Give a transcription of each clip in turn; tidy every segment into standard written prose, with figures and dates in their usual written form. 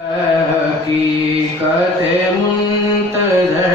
حقیقت منتظر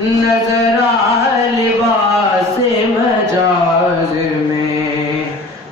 نظر آ لباس مجاز میں،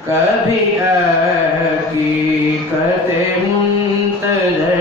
کبھی حقیقت منتظر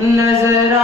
نظر آ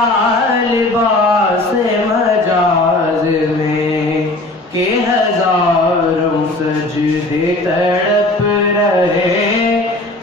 لباس مجاز میں، کہ ہزاروں سجدے تڑپ رہے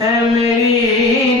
ہیں میری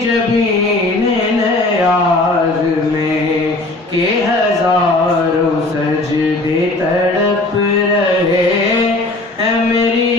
جبین نیاز میں، کہ ہزاروں سجدے تڑپ رہے ہیں میری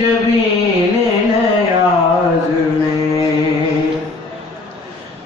جبین نیاز میں۔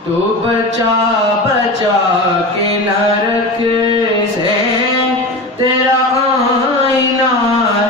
تو بچا بچا کے نرک سے تیرا آئینہ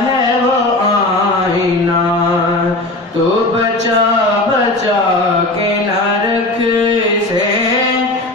ہے وہ آئینہ، تو بچا بچا کے نرک سے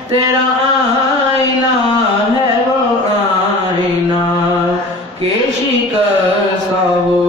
تیرا آئینہ ہے وہ آئینہ، کہ شکستہ وہ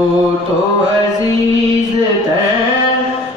تو عزیز تر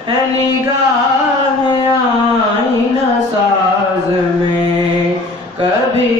ہے نگاہ آئینہ ساز میں، کبھی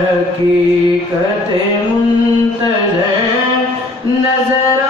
حقیقت منتظر نظر آ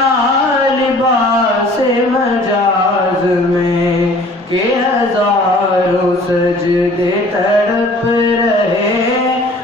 لباس مجاز میں، کہ ہزاروں سجدے تڑپ رہے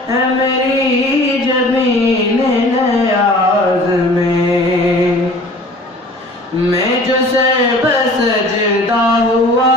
ہیں میری جبین نیاز میں۔ میں جو سر بسجدہ ہوا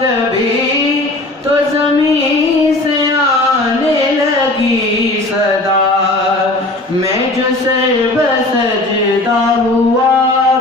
کبھی تو زمین سے آنے لگی صدا، میں جو سر بسجدہ ہوا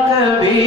کبھی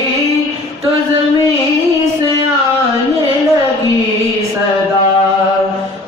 تو زمین سے آنے لگی صدا،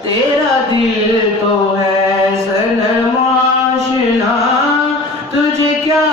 تیرا دل تو ہے صنم آشنا، تجھے کیا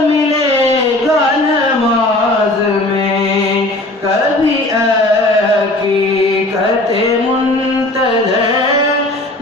ملے گا نماز میں، کبھی حقیقت منتظر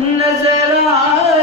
نظر آ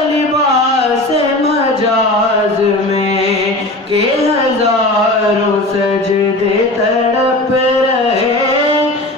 لباس مجاز میں، کہ ہزاروں سجدے تڑپ رہے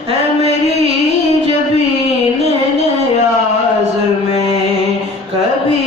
ہیں میری جبین نیاز میں، کبھی